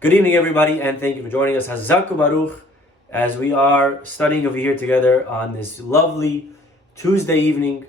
Good evening, everybody, and thank you for joining us. Hazaku Baruch, as we are studying over here together on this lovely Tuesday evening,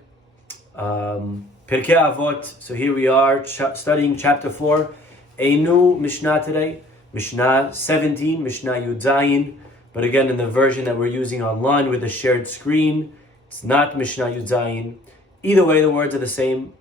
Pirkei Avot. So here we are studying chapter 4, a new Mishnah today, Mishnah 17, Mishnah Yud Zayin. But again, in the version that we're using online with the shared screen, it's not Mishnah Yud Zayin. Either way, the words are the same.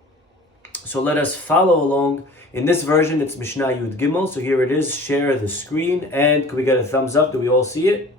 So let us follow along. In this version, it's Mishnah Yud Gimel. So here it is. Share the screen. And can we get a thumbs up? Do we all see it?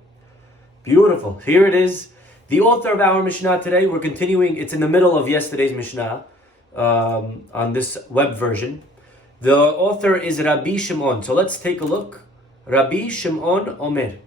Beautiful. Here it is. The author of our Mishnah today, we're continuing. It's in the middle of yesterday's Mishnah on this web version. The author is Rabbi Shimon. So let's take a look. Rabbi Shimon Omer.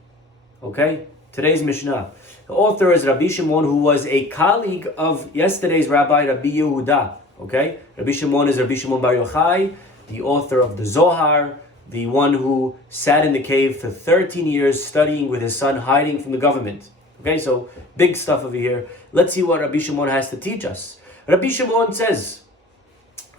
Okay? Today's Mishnah. The author is Rabbi Shimon, who was a colleague of yesterday's Rabbi Yehuda. Okay? Rabbi Shimon is Rabbi Shimon Bar Yochai, the author of the Zohar, the one who sat in the cave for 13 years studying with his son, hiding from the government. Okay, so big stuff over here. Let's see what Rabbi Shimon has to teach us. Rabbi Shimon says,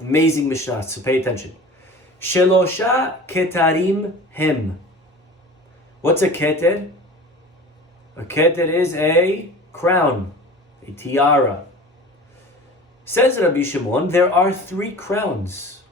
amazing Mishnah, so pay attention. Shelosha ketarim hem. What's a keter? A keter is a crown, a tiara. Says Rabbi Shimon, there are 3 crowns.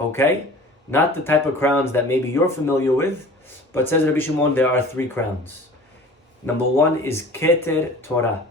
Okay? Not the type of crowns that maybe you're familiar with, but says Rabbi Shimon, there are 3 crowns. Number 1 is Keter Torah,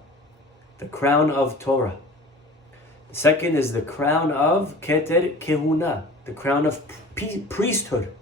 the crown of Torah. The second is the crown of Keter Kehuna, the crown of priesthood,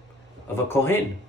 of a Kohen.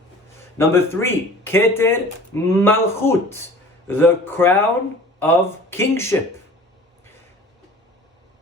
Number 3, Keter Malchut, the crown of kingship.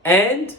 And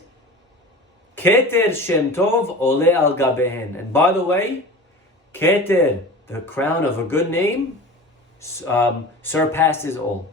Keter Shem Tov Ole Al Gabehen. And by the way, Keter, the crown of a good name, surpasses all.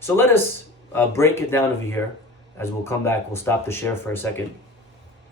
So let us break it down over here. As we'll come back, we'll stop the share for a second.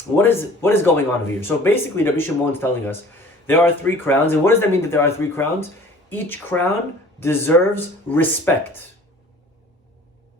What is going on over here? So basically, Rabbi Shimon is telling us there are 3 crowns. And what does that mean that there are 3 crowns? Each crown deserves respect.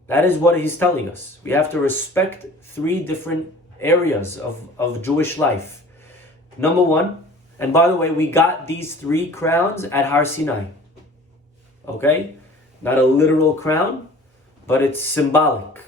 That is what he's telling us. We have to respect 3 different areas of Jewish life. Number 1, and by the way, we got these 3 crowns at Har Sinai. Okay? Not a literal crown, but it's symbolic.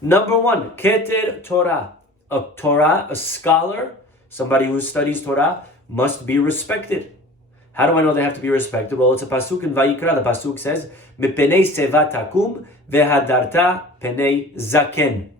Number 1, Keter Torah. A scholar, somebody who studies Torah, must be respected. How do I know they have to be respected? Well, it's a pasuk in Vayikra. The pasuk says, "Mepenei seva takum vehadarta penei zaken."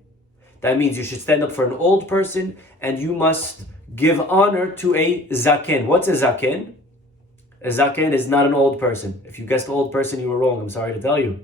That means you should stand up for an old person, and you must give honor to a zaken. What's a zaken? A zaken is not an old person. If you guessed old person, you were wrong. I'm sorry to tell you.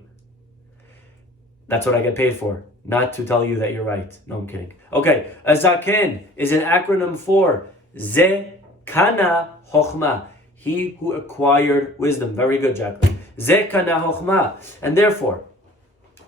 That's what I get paid for, not to tell you that you're right. No, I'm kidding. Okay, a zaken is an acronym for Ze Kana Chochma. He who acquired wisdom. Very good, Jacqueline. Ze Kana Chochma. And therefore,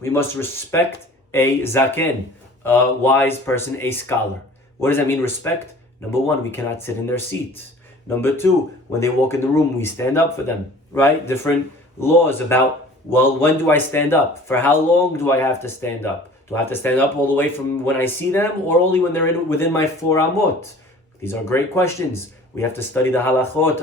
we must respect a zaken, a wise person, a scholar. What does that mean, respect? Number 1, we cannot sit in their seats. Number 2, when they walk in the room, we stand up for them, right? Different laws about, well, when do I stand up? For how long do I have to stand up? Do I have to stand up all the way from when I see them, or only when they're within my 4 amot? These are great questions. We have to study the halachot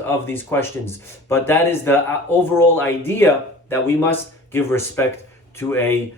of these questions. But that is the overall idea, that we must give respect to a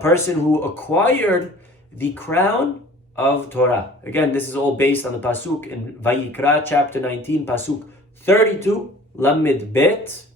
person who acquired the crown of Torah. Again, this is all based on the pasuk in Vayikra chapter 19, pasuk 32, Lamed Bet.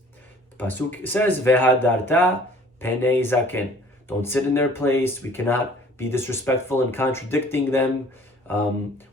The pasuk says, "Vehadarta penei zaken." Don't sit in their place. We cannot be disrespectful and contradicting them.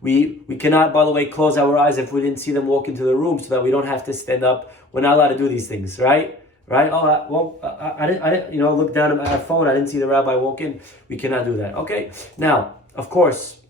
We cannot, by the way, close our eyes if we didn't see them walk into the room, so that we don't have to stand up. We're not allowed to do these things, right? Right? Oh, I didn't, look down at my phone. I didn't see the rabbi walk in. We cannot do that. Okay. Now, of course,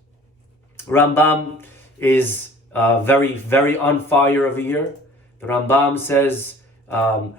Rambam is very, very on fire over here. The Rambam says,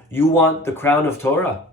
you want the crown of Torah?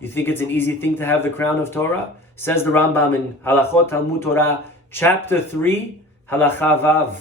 You think it's an easy thing to have the crown of Torah? Says the Rambam in Halachot Talmud Torah, chapter 3, Halacha Vav.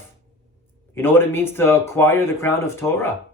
You know what it means to acquire the crown of Torah?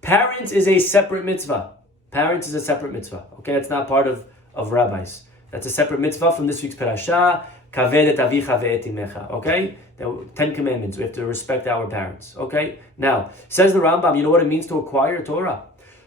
Parents is a separate mitzvah. Parents is a separate mitzvah. Okay, it's not part of rabbis. That's a separate mitzvah from this week's parasha. Kaved et avicha ve'et imecha. Okay? The 10 Commandments. We have to respect our parents. Okay? Now, says the Rambam, you know what it means to acquire Torah?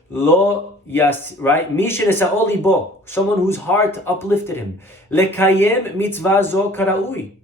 Lo yas, right? Mishenesa'oli bo. Someone whose heart uplifted him. Lekayem mitzvah zo karaui.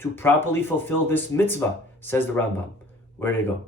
To properly fulfill this mitzvah, says the Rambam. Where did it go?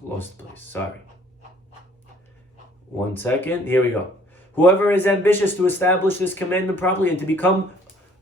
Lost place. Sorry. 1 second. Here we go. Whoever is ambitious to establish this commandment properly and to become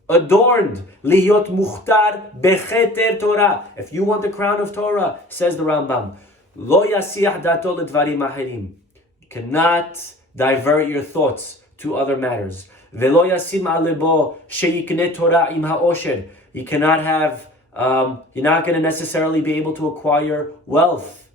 adorned, liyot mukhtar becheter Torah. If you want the crown of Torah, says the Rambam, lo yasiach dato ledvarim acherim. You cannot divert your thoughts to other matters. Velo yasim al lebo sheyikne Torah im haosher. You cannot have. You're not going to necessarily be able to acquire wealth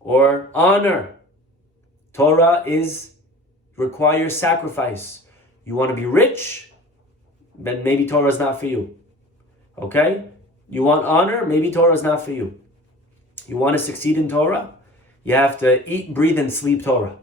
or honor. Torah requires sacrifice. You want to be rich, then maybe Torah is not for you. Okay? You want honor, maybe Torah is not for you. You want to succeed in Torah, you have to eat, breathe, and sleep Torah.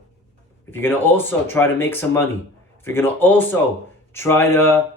If you're going to also try to make some money, if you're going to also try to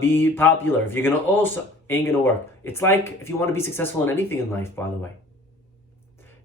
be popular, if you're going to also, ain't going to work. It's like if you want to be successful in anything in life, by the way.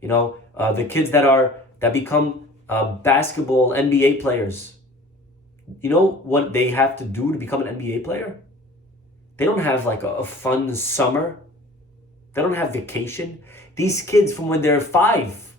You know, the kids that become basketball NBA players, you know what they have to do to become an NBA player? They don't have like a fun summer. They don't have vacation. These kids from when they're 5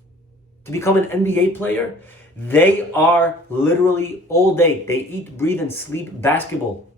to become an NBA player, they are literally all day. They eat, breathe, and sleep basketball.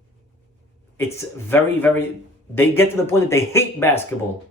It's very, very, they get to the point that they hate basketball.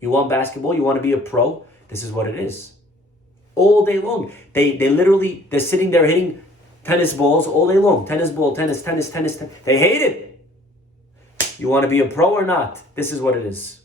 You want basketball? You want to be a pro? This is what it is. All day long. They're sitting there hitting tennis balls all day long. Tennis ball, tennis. They hate it. You want to be a pro or not? This is what it is.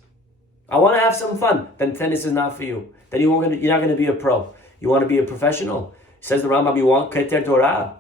I want to have some fun. Then tennis is not for you. Then you're not going to be a pro. You want to be a professional. Says the Rambam, you want Keter Torah.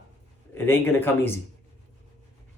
It ain't going to come easy.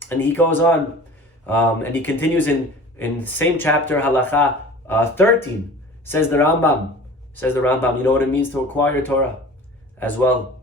And he goes on, and he continues in same chapter, Halacha 13. Says the Rambam, you know what it means to acquire Torah as well.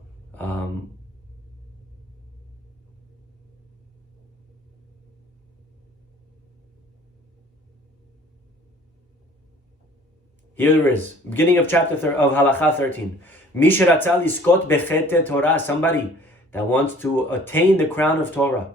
Here there is, beginning of chapter of Halacha 13. Mishratzal iskot bechete Torah, somebody that wants to attain the crown of Torah.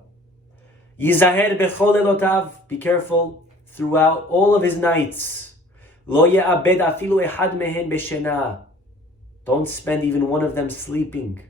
Yizaher bechol elotav, be careful throughout all of his nights. Lo ye'abed afilu ehad mehen beshena. Don't spend even one of them sleeping.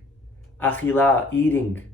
Achila, eating.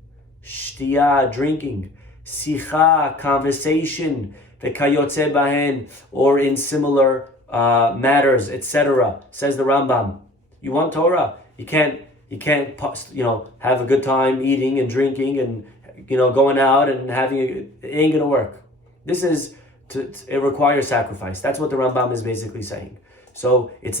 Shtiya, drinking. Sicha, conversation. V'kayotze bahen, or in similar matters, etc. Says the Rambam. You want Torah? You can't have a good time eating and drinking and going out and having it ain't gonna work. This is it requires sacrifice. That's what the Rambam is basically saying. So it's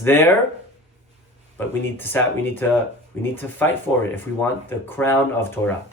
there, but we need to fight for it if we want the crown of Torah.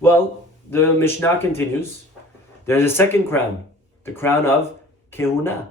Well, the Mishnah continues. There's a second crown, the crown of Kehuna.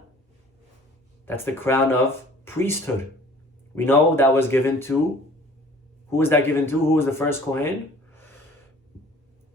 That's the crown of priesthood. We know that was given to, who was that given to? Who was the first Kohen?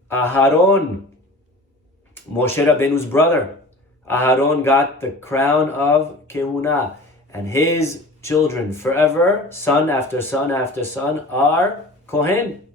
Aharon, Moshe Rabbeinu's brother. Aharon got the crown of Kehuna, and his children forever, son after son after son, are Kohen.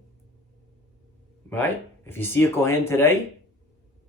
Right? If you see a Kohen today,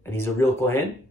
and he's a real Kohen,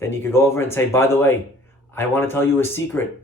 then you could go over and say, by the way, I want to tell you a secret.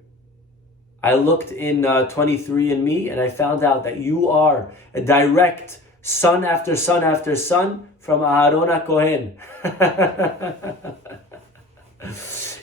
I looked in 23andMe and I found out that you are a direct son after son after son from Aharon HaKohen.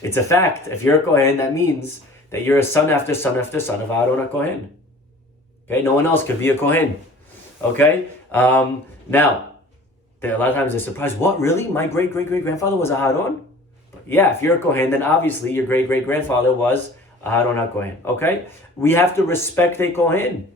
It's a fact. If you're a Kohen, that means that you're a son after son after son of Aharon HaKohen. Okay, no one else could be a Kohen. Okay, now, a lot of times they're surprised. What, really? My great-great-great-grandfather was Aharon? Yeah, if you're a Kohen, then obviously your great-great-grandfather was Aharon HaKohen. Okay? We have to respect a Kohen.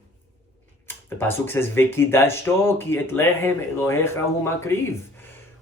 The Pasuk says, Vekidashto ki et lehem Elohecha hu makriv.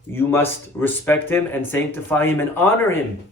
You must respect him and sanctify him and honor him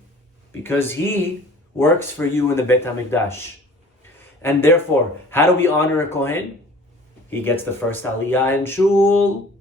because he works for you in the Beit HaMikdash. And therefore, how do we honor a Kohen? He gets the first aliyah in shul.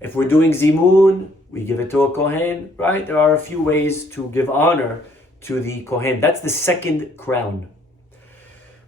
If we're doing zimun, we give it to a kohen, right? There are a few ways to give honor to the kohen. That's the second crown.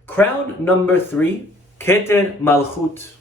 Crown number 3, keter malchut.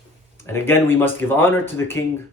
And again, we must give honor to the king.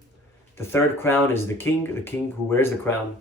The third crown is the king who wears the crown.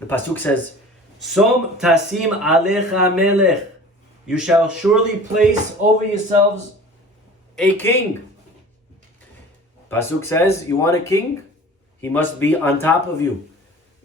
The pasuk says, Som tasim alecha melech. You shall surely place over yourselves a king. Pasuk says, you want a king? He must be on top of you.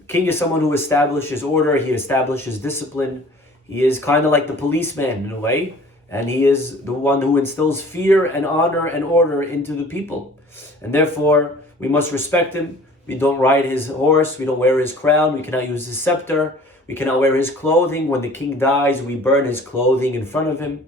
King is someone who establishes order, he establishes discipline. He is kind of like the policeman in a way, and he is the one who instills fear and honor and order into the people. And therefore, we must respect him. We don't ride his horse, we don't wear his crown, we cannot use his scepter, we cannot wear his clothing. When the king dies, we burn his clothing in front of him.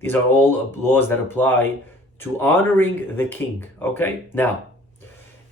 These are all laws that apply to honoring the king. Okay? Now,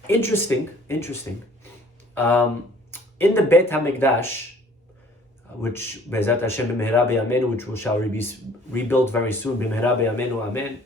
interesting. In the Beit HaMikdash, which Be'ezrat Hashem b'mehera b'yameinu, which we shall be rebuilt very soon, b'mehera b'yameinu, amen.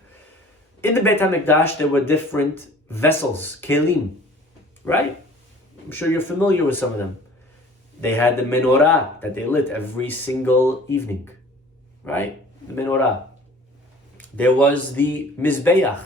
In the Beit HaMikdash, there were different vessels, kelim, right? I'm sure you're familiar with some of them. They had the menorah that they lit every single evening, right? The menorah. There was the mizbeach.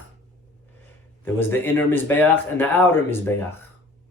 There was the inner mizbeach and the outer mizbeach,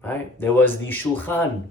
right? There was the shulchan.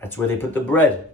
That's where they put the bread.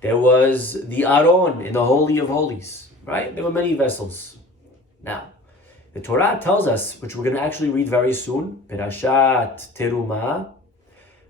There was the aron in the Holy of Holies, right? There were many vessels. Now, the Torah tells us, which we're going to actually read very soon, Perashat Terumah,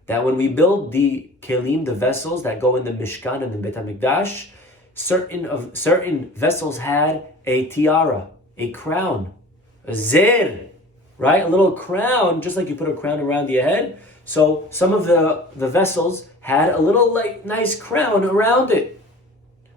that when we build the kelim, the vessels that go in the Mishkan and the Beit HaMikdash, certain vessels had a tiara, a crown, a zer, right? A little crown, just like you put a crown around your head. So some of the vessels had a little nice crown around it.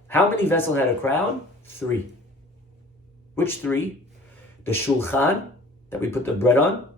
How many vessels had a crown? 3. Which 3? The shulchan, that we put the bread on.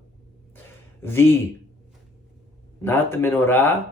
Not the menorah,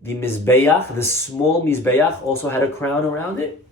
the mizbeach, the small mizbeach also had a crown around it.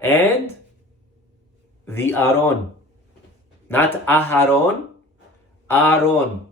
And the aron. Not aharon, aron.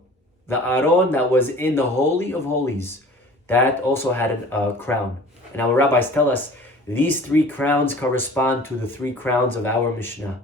The aron that was in the Holy of Holies, that also had a crown. And our rabbis tell us these 3 crowns correspond to the 3 crowns of our Mishnah.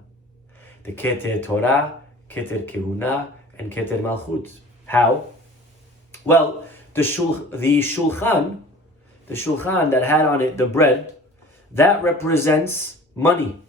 The Keter Torah, Keter Kehuna, and Keter Malchut. How? Well, the shulchan that had on it the bread, that represents money.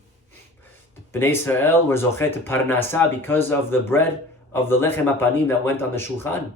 The Bnei Israel were zochet parnasa because of the bread of the lechem apanim that went on the shulchan.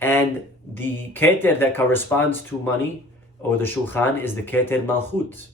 And the keter that corresponds to money, or the shulchan, is the keter malchut.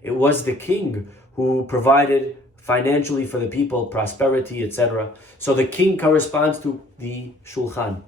It was the king who provided financially for the people, prosperity, etc. So the king corresponds to the shulchan.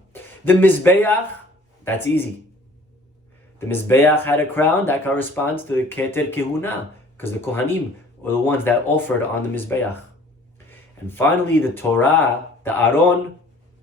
The mizbeach, that's easy. The mizbeach had a crown that corresponds to the keter kehuna, because the kohanim were the ones that offered on the mizbeach. And finally, the Torah, the Aron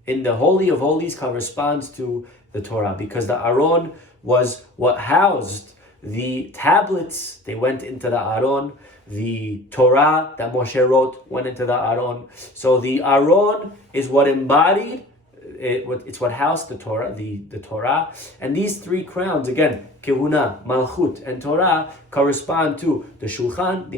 in the Holy of Holies corresponds to the Torah, because the Aron was what housed the tablets. They went into the Aron. The Torah that Moshe wrote went into the Aron. So the Aron is what embodied, it's what housed the Torah, the Torah. And these 3 crowns, again, Kehuna, Malchut, and Torah, correspond to the Shulchan, the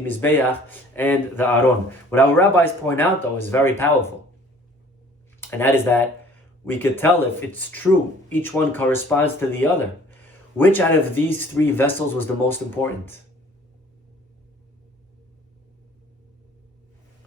Mizbeach, and the Aron. What our rabbis point out, though, is very powerful. And that is that we could tell if it's true, each one corresponds to the other. Which out of these 3 vessels was the most important?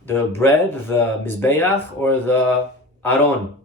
The bread, the Mizbeach, or the Aron?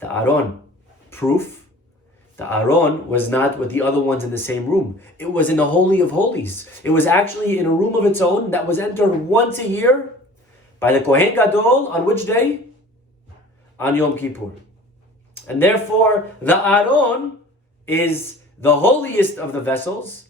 The Aron. Proof. The Aron was not with the other ones in the same room. It was in the Holy of Holies. It was actually in a room of its own that was entered once a year by the Kohen Gadol. On which day? On Yom Kippur. And therefore, the Aron is the holiest of the vessels,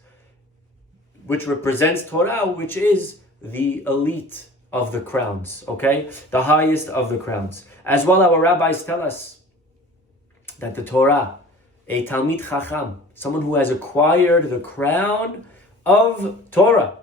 which represents Torah, which is the elite of the crowns, okay? The highest of the crowns. As well, our rabbis tell us that the Torah, a Talmid Chacham, someone who has acquired the crown of Torah,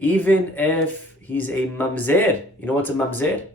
even if he's a mamzer. You know what's a mamzer?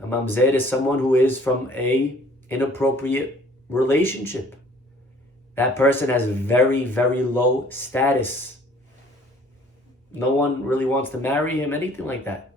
A mamzer is someone who is from a inappropriate relationship. That person has very, very low status. No one really wants to marry him, anything like that.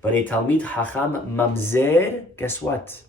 But a Talmid Chacham mamzer, guess what?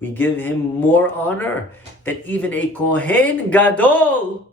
We give him more honor than even a Kohen Gadol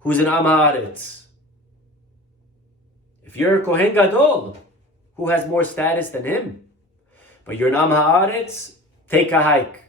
who's an Am Haaretz. If you're a Kohen Gadol, who has more status than him? But you're an Am Haaretz, take a hike.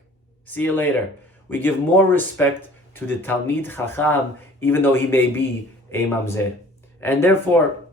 See you later. We give more respect to the Talmid Chacham, even though he may be a Mamzer. And therefore,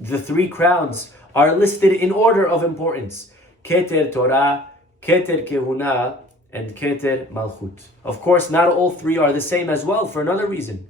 the three crowns are listed in order of importance. Keter Torah, Keter Kehuna, and Keter Malchut. Of course, not all three are the same as well for another reason.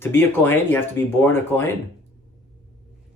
To be a Kohen, you have to be born a Kohen.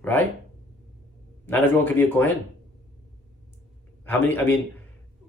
Right? Not everyone can be a Kohen.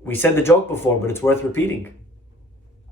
We said the joke before, but it's worth repeating.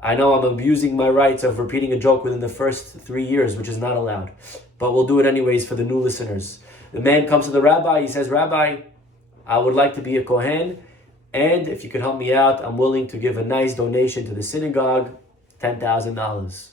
I know I'm abusing my rights of repeating a joke within the first 3 years, which is not allowed. But we'll do it anyways for the new listeners. The man comes to the rabbi, he says, Rabbi, I would like to be a Kohen, and if you could help me out, I'm willing to give a nice donation to the synagogue, $10,000.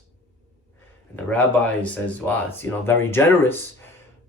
And the rabbi says, wow, it's very generous,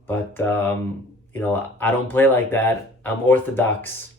but I don't play like that. I'm Orthodox.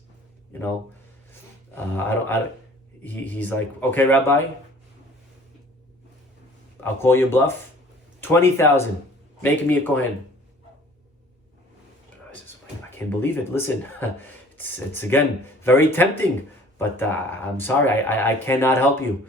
He's like, okay, Rabbi, I'll call your bluff. 20,000, make me a Kohen. I says, I can't believe it. Listen, it's again very tempting, but I'm sorry, I cannot help you.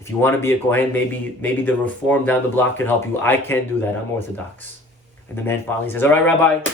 If you want to be a Kohen, maybe the reform down the block can help you. I can't do that. I'm Orthodox. And the man finally says, all right, Rabbi,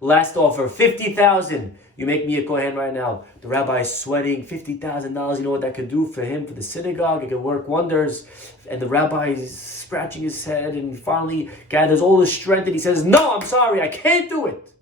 last offer, 50,000. You make me a Kohen right now. The rabbi is sweating, $50,000. You know what that could do for him, for the synagogue? It could work wonders. And the rabbi is scratching his head and finally gathers all his strength and he says, no, I'm sorry, I can't do it.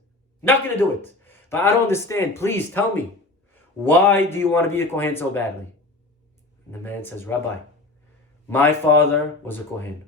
Not going to do it. But I don't understand. Please tell me, why do you want to be a Kohen so badly? And the man says, Rabbi, my father was a Kohen.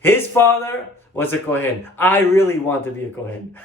His father was a Kohen. I really want to be a Kohen.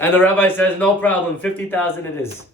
And the rabbi says, no problem, 50,000 it is.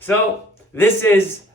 So this is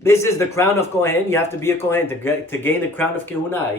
the crown of Kohen. You have to be a Kohen to gain the crown of Kehuna.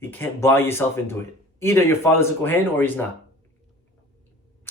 You can't buy yourself into it. Either your father's a Kohen or he's not.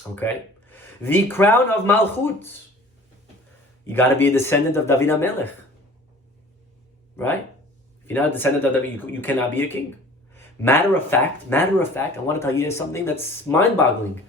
Okay? The crown of Malchut. You got to be a descendant of David HaMelech. Right? If you're not a descendant of David, you cannot be a king. Matter of fact, I want to tell you something that's mind-boggling.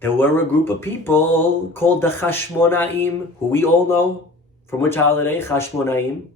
There were a group of people called the Chashmonaim, who we all know. From which holiday? Chashmonaim.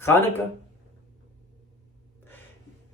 Hanukkah.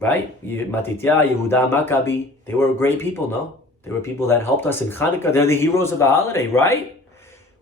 Right? Matitya, Yehuda, Maccabi. They were great people, no? They were people that helped us in Hanukkah. They're the heroes of the holiday, right?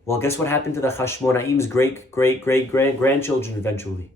Well, guess what happened to the Chashmonaim's great-great-great-grandchildren eventually?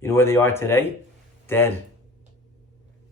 You know where they are today? Dead.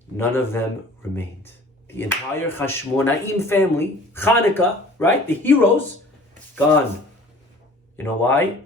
None of them remained. The entire Chashmonaim family, Hanukkah, right? The heroes, gone. You know why?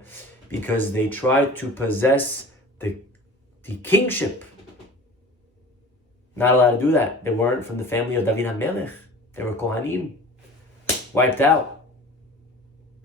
Because they tried to possess the kingship. Not allowed to do that. They weren't from the family of David HaMelech. They were Kohanim. Wiped out.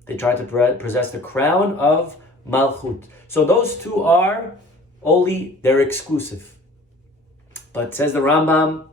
They tried to possess the crown of Malchut. So those two are they're exclusive. But says the Rambam,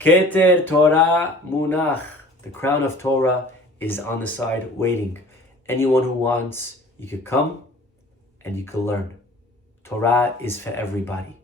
Keter Torah Munach. The crown of Torah is on the side waiting. Anyone who wants, you could come and you could learn. Torah is for everybody.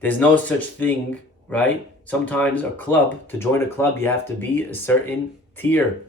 There's no such thing, right? Sometimes to join a club, you have to be a certain tier.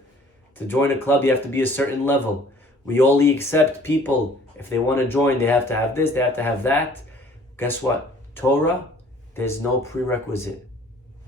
To join a club, you have to be a certain level. We only accept people. If they want to join, they have to have this, they have to have that. Guess what? Torah, there's no prerequisite.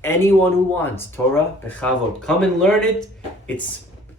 Anyone who wants Torah, bechavod, come and learn it.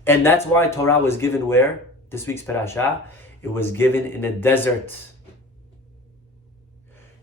And that's why Torah was given where? This week's parasha, it was given in a desert.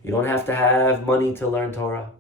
You don't have to have money to learn Torah.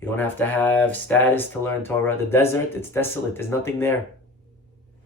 You don't have to have status to learn Torah. The desert, it's desolate. There's nothing there.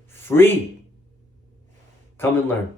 Free. Come and learn.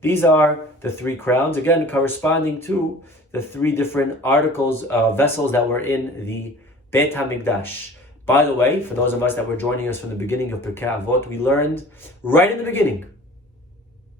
These are the three crowns, again, corresponding to the three different vessels that were in the Beit HaMikdash. By the way, for those of us that were joining us from the beginning of Pirkei Avot, we learned right in the beginning,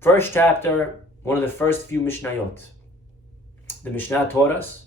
first chapter, one of the first few Mishnayot. The Mishnah taught us,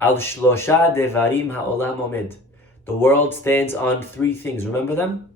Al Shlosha Devarim Ha'olam Omed. The world stands on three things. Remember them?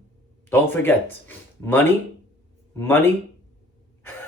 Don't forget. Money.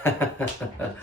The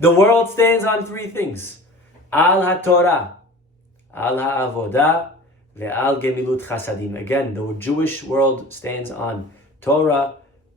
world stands on three things. Al HaTorah, Al HaAvodah, Ve'al Gemilut Chasadim. Again, the Jewish world stands on Torah,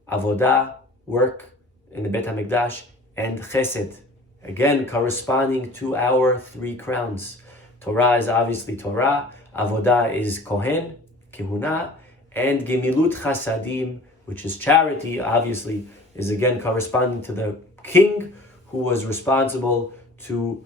Avodah, work in the Beit HaMikdash, and Chesed. Again, corresponding to our three crowns. Torah is obviously Torah, Avodah is Kohen, Kehuna, and Gemilut Chasadim, which is charity, obviously, is again corresponding to the king who was responsible to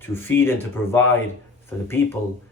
feed and to provide for the people,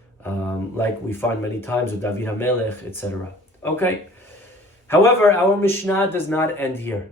like we find many times with David HaMelech, etc. Okay. However, our Mishnah does not end here.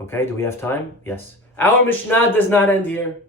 Okay, do we have time? Yes. Our Mishnah does not end here.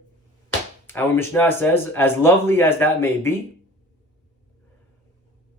Our Mishnah says, as lovely as that may be,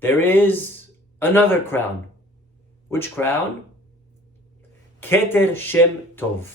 there is another crown. Which crown? Keter Shem Tov.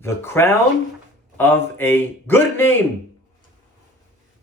The crown of a good name.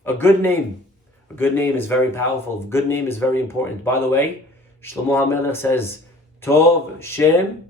A good name. A good name is very powerful. A good name is very important. By the way, Shlomo HaMelech says, Tov Shem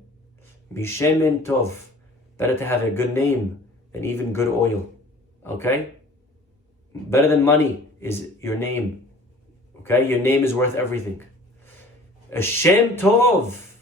Mishemen Tov. Better to have a good name than even good oil. Okay? Better than money is your name. Okay? Your name is worth everything. A Shem Tov.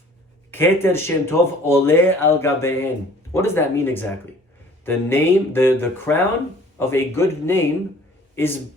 Keter Shem Tov Ole Al Gabehen. What does that mean exactly? The name, the crown of a good name is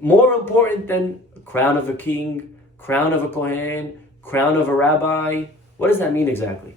more important than a crown of a king, crown of a Kohen, crown of a rabbi. What does that mean exactly?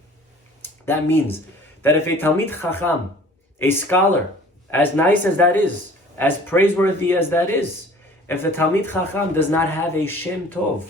That means that if a Talmid Chacham, a scholar, as nice as that is, as praiseworthy as that is, if the Talmid Chacham does not have a Shem Tov,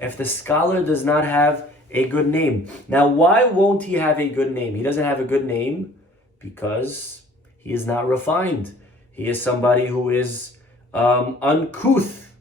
if the scholar does not have a good name. Now, why won't he have a good name? He doesn't have a good name because he is not refined. He is somebody who is uncouth.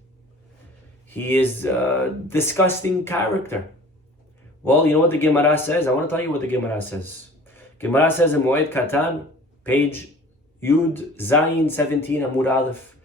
He is disgusting character. Well, you know what the Gemara says? I want to tell you what the Gemara says. Gemara says in Moed Katan, page Yud Zayin 17 Amud Aleph.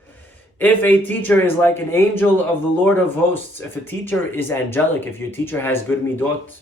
If a teacher is like an angel of the Lord of hosts, if a teacher is angelic, if your teacher has good midot,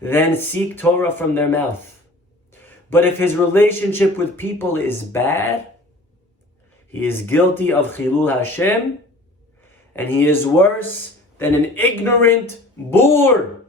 then seek Torah from their mouth. But if his relationship with people is bad, he is guilty of Chilul Hashem, and he is worse than an ignorant boor.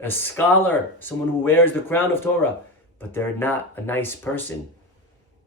A scholar, someone who wears the crown of Torah, but they're not a nice person.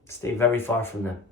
Stay very far from them.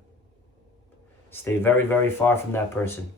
Stay very, very far from that person.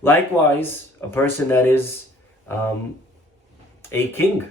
Likewise, a person that is a king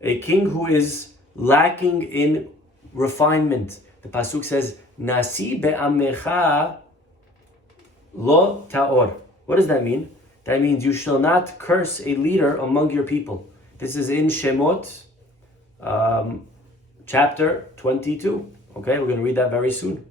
who is lacking in refinement. The pasuk says, "Nasi be'amecha lo ta'or." What does that mean? That means you shall not curse a leader among your people. This is in Shemot, chapter 22. Okay, we're going to read that very soon.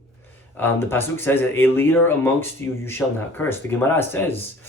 The pasuk says that a leader amongst you shall not curse. The Gemara says,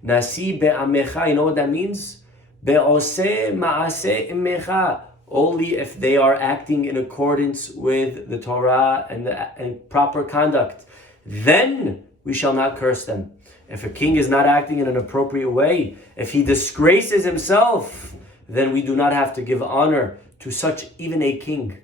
"Nasi be'amecha." You know what that means? Be'oseh ma'aseh imecha. Only if they are acting in accordance with the Torah and proper conduct, then we shall not curse them. If a king is not acting in an appropriate way, if he disgraces himself, then we do not have to give honor to such even a king.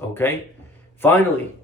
Okay? Finally,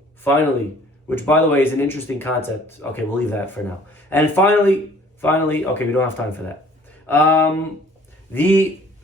which by the way is an interesting concept. Okay, we'll leave that for now. And finally, okay, we don't have time for that.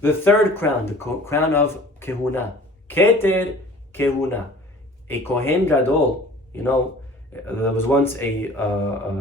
The third crown, the crown of Kehuna. Keter Kehuna. A Kohen Gadol, you know, there was once a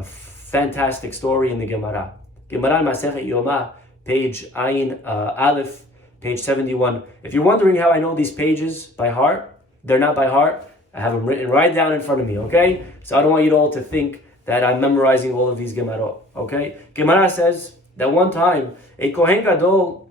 fantastic story in the Gemara. Gemara Masechet Yoma, page Ayin Aleph, page 71. If you're wondering how I know these pages by heart, they're not by heart. I have them written right down in front of me, okay? So I don't want you all to think that I'm memorizing all of these Gemara, okay? Gemara says that one time, a Kohen Gadol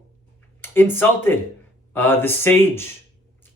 insulted the sage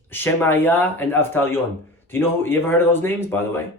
Shemaiah and Avtalion. Do you know you ever heard of those names, by the way?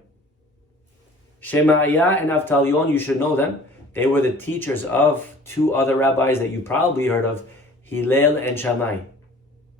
Shemaiah and Avtalion, you should know them. They were the teachers of two other rabbis that you probably heard of, Hillel and Shammai.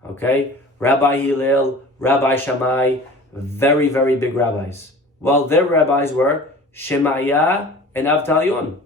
Okay? Rabbi Hillel, Rabbi Shammai, very, very big rabbis. Well, their rabbis were Shemaiah and Avtalion.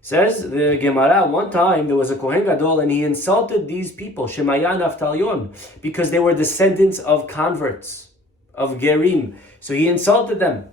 Says the Gemara, one time there was a Kohen Gadol and he insulted these people, Shemaiah and Avtalion, because they were descendants of converts, of Gerim. So he insulted them.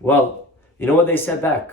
Well, you know what they said back?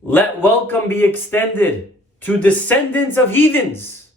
Let welcome be extended to descendants of heathens.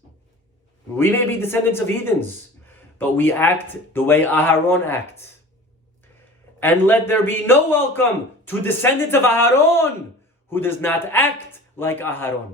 We may be descendants of heathens, but we act the way Aharon acts. And let there be no welcome to descendants of Aharon who does not act like Aharon.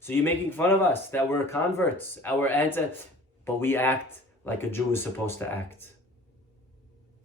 So you're making fun of us that we're converts, our ancestors, but we act like a Jew is supposed to act.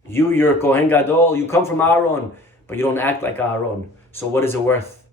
You're Kohen Gadol, you come from Aharon, but you don't act like Aharon. So what is it worth?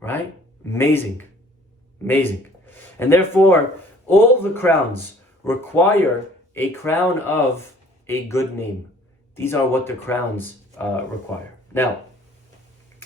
Right? Amazing. Amazing. And therefore, all the crowns require a crown of a good name. These are what the crowns require. Now,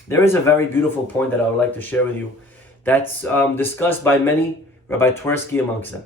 there is a very beautiful point that I would like to share with you that's discussed by many, Rabbi Twersky amongst them.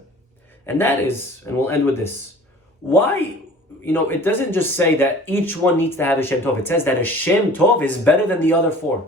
And that is, and we'll end with this, why, it doesn't just say that each one needs to have a Shem Tov. It says that a Shem Tov is better than the other three,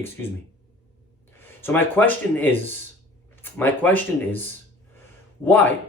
excuse me. So my question is, why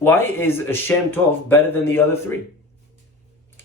is a Shem Tov better than the other three?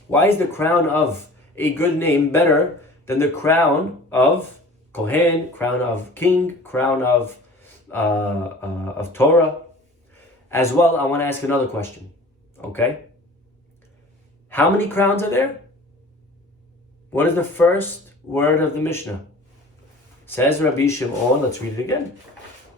Why is the crown of a good name better than the crown of Kohen, crown of king, crown of Torah? As well, I want to ask another question. Okay? How many crowns are there? What is the first word of the Mishnah? Says Rabbi Shimon, let's read it again.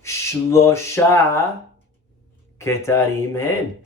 Shlosha ketarim hen.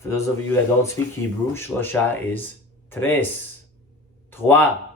For those of you that don't speak Hebrew, shlosha is tres, trois,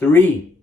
three.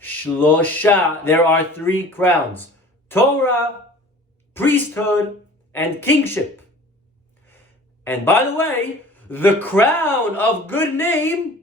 Shlosha, there are three crowns. Torah, priesthood, and kingship. And by the way, the crown of good name,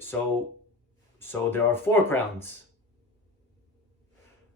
so there are four crowns.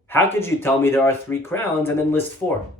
How could you tell me there are three crowns and then list four?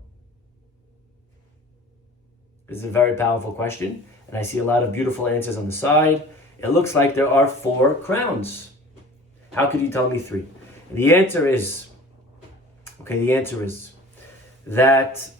This is a very powerful question, and I see a lot of beautiful answers on the side. It looks like there are four crowns. How could you tell me three? And the answer is that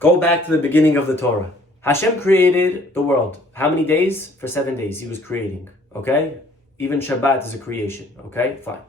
go back to the beginning of the Torah. Hashem created the world. How many days? For 7 days he was creating. Okay? Even Shabbat is a creation. Okay? Fine.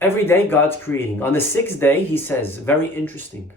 Every day God's creating. On the sixth day he says, very interesting,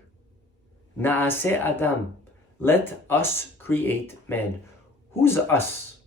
Na'aseh Adam, let us create man. Who's us?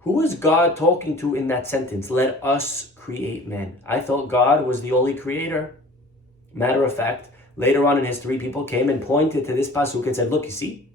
Who is God talking to in that sentence? Let us create man. I thought God was the only creator. Matter of fact, later on in history, people came and pointed to this pasuk and said, look, you see,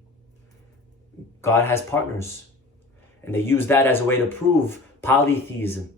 God has partners. And they used that as a way to prove polytheism.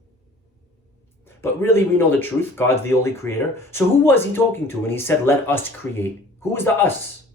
But really, we know the truth. God's the only creator. So who was he talking to when he said, let us create? Who is the us?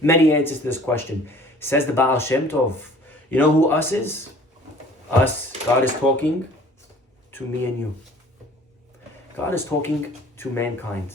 Many answers to this question. Says the Baal Shem Tov. You know who us is? Us. God is talking to me and you. God is talking to mankind.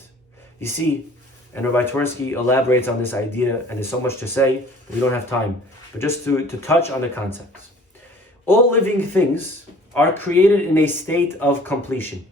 You see, and Rabbi Twersky elaborates on this idea, and there's so much to say, but we don't have time. But just to touch on the concepts. All living things are created in a state of completion.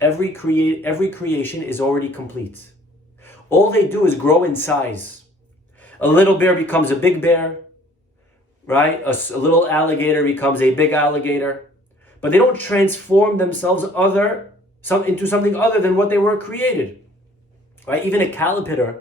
Every creation is already complete. All they do is grow in size. A little bear becomes a big bear, right? A little alligator becomes a big alligator. But they don't transform themselves into something other than what they were created. Right? Even a caterpillar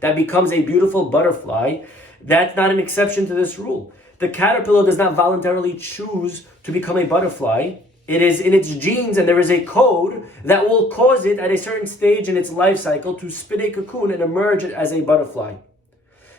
that becomes a beautiful butterfly, that's not an exception to this rule. The caterpillar does not voluntarily choose to become a butterfly. It is in its genes, and there is a code that will cause it at a certain stage in its life cycle to spin a cocoon and emerge as a butterfly.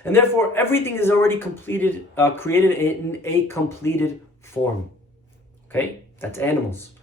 And therefore, everything is already created in a completed form. Okay? That's animals.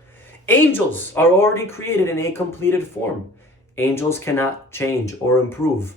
Angels are already created in a completed form. Angels cannot change or improve.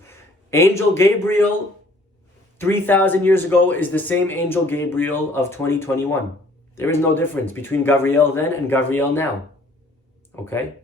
Angel Gabriel 3,000 years ago is the same angel Gabriel of 2021. There is no difference between Gabriel then and Gabriel now. Okay?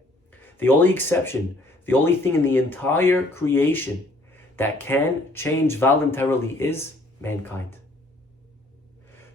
The only exception, the only thing in the entire creation that can change voluntarily is mankind.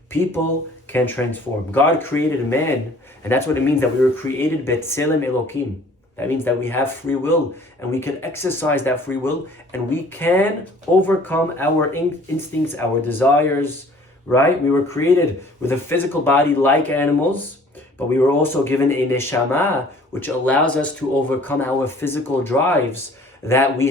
People can transform. God created man, and that's what it means that we were created B'Tselem Elokim. That means that we have free will, and we can exercise that free will, and we can overcome our instincts, our desires, right? We were created with a physical body like animals, but we were also given a neshama, which allows us to overcome our physical drives that we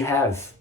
have.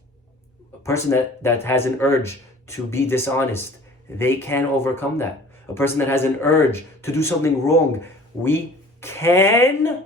A person that has an urge to be dishonest, they can overcome that. A person that has an urge to do something wrong, we can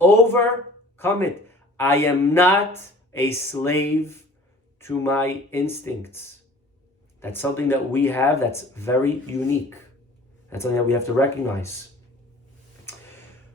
overcome it. I am not a slave to my instincts. That's something that we have that's very unique. That's something that we have to recognize.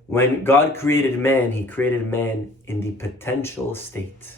When God created man, he created man in the potential state.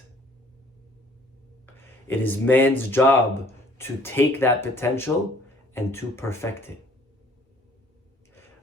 It is man's job to take that potential and to perfect it.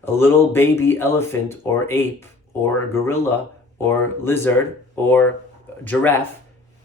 A little baby elephant or ape or gorilla or lizard or giraffe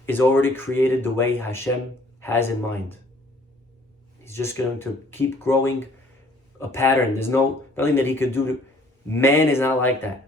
is already created the way Hashem has in mind. He's just going to keep growing a pattern. There's nothing that he could do. Man is not like that.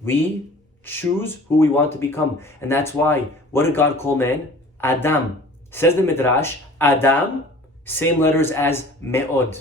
We choose who we want to become. And that's why, what did God call man? Adam. Says the Midrash, Adam, same letters as Me'od.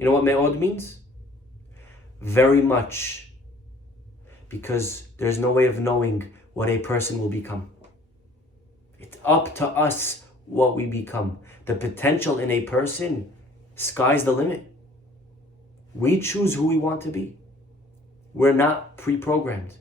You know what Me'od means? Very much. Because there's no way of knowing what a person will become. It's up to us what we become. The potential in a person, sky's the limit. We choose who we want to be. We're not pre-programmed.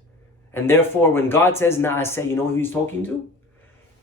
And therefore, when God says Na'aseh, you know who he's talking to?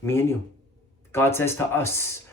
Me and you. God says to us,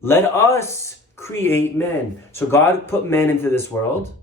let us create man. So God put man into this world,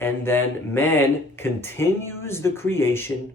and then man continues the creation.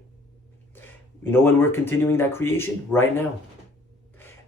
You know when we're continuing that creation? Right now.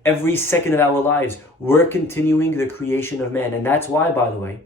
Every second of our lives, we're continuing the creation of man. And that's why, by the way,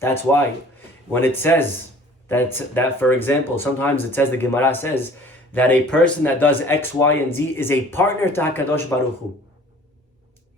that's why when it says that for example, sometimes it says, the Gemara says, that a person that does X, Y, and Z is a partner to HaKadosh Baruch Hu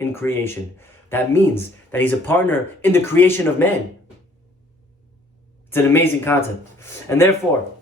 in creation. That means that he's a partner in the creation of man. It's an amazing concept. And therefore,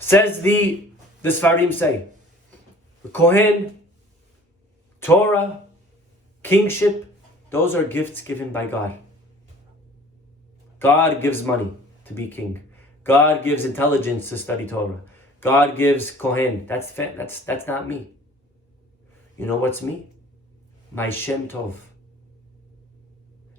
says the Sfarim say, Kohen, Torah, kingship, those are gifts given by God. God gives money to be king. God gives intelligence to study Torah. God gives Kohen. That's not me. You know what's me? My Shem Tov.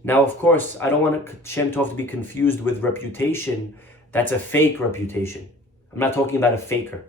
Now, of course, I don't want Shem Tov to be confused with reputation. That's a fake reputation. I'm not talking about a faker.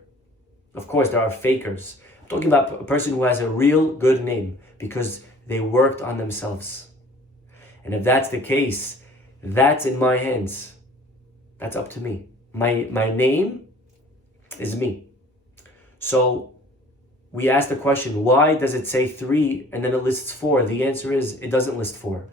Of course, there are fakers. I'm talking about a person who has a real good name because they worked on themselves. And if that's the case, that's in my hands. That's up to me. My name is me. So we ask the question, why does it say 3 and then it lists 4? The answer is it doesn't list 4.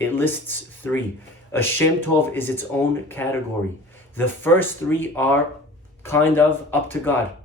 It lists 3. A Shem Tov is its own category. The first 3 are kind of up to God.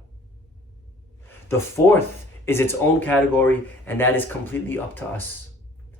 The 4th is its own category, and that is completely up to us.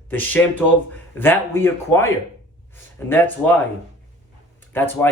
The Shem Tov that we acquire. And that's why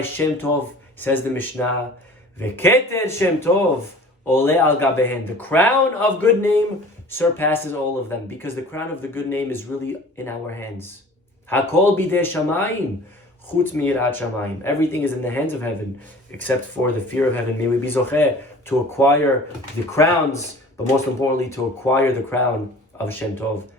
Shem Tov, says the Mishnah, Veketer Shem Tov ole al gabehen. The crown of good name surpasses all of them, because the crown of the good name is really in our hands. Hakol bidei shamayim, chutz miyirat shamayim. Everything is in the hands of heaven, except for the fear of heaven. May we be zocheh to acquire the crowns, but most importantly, to acquire the crown of Shem Tov.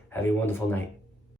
Have a wonderful night.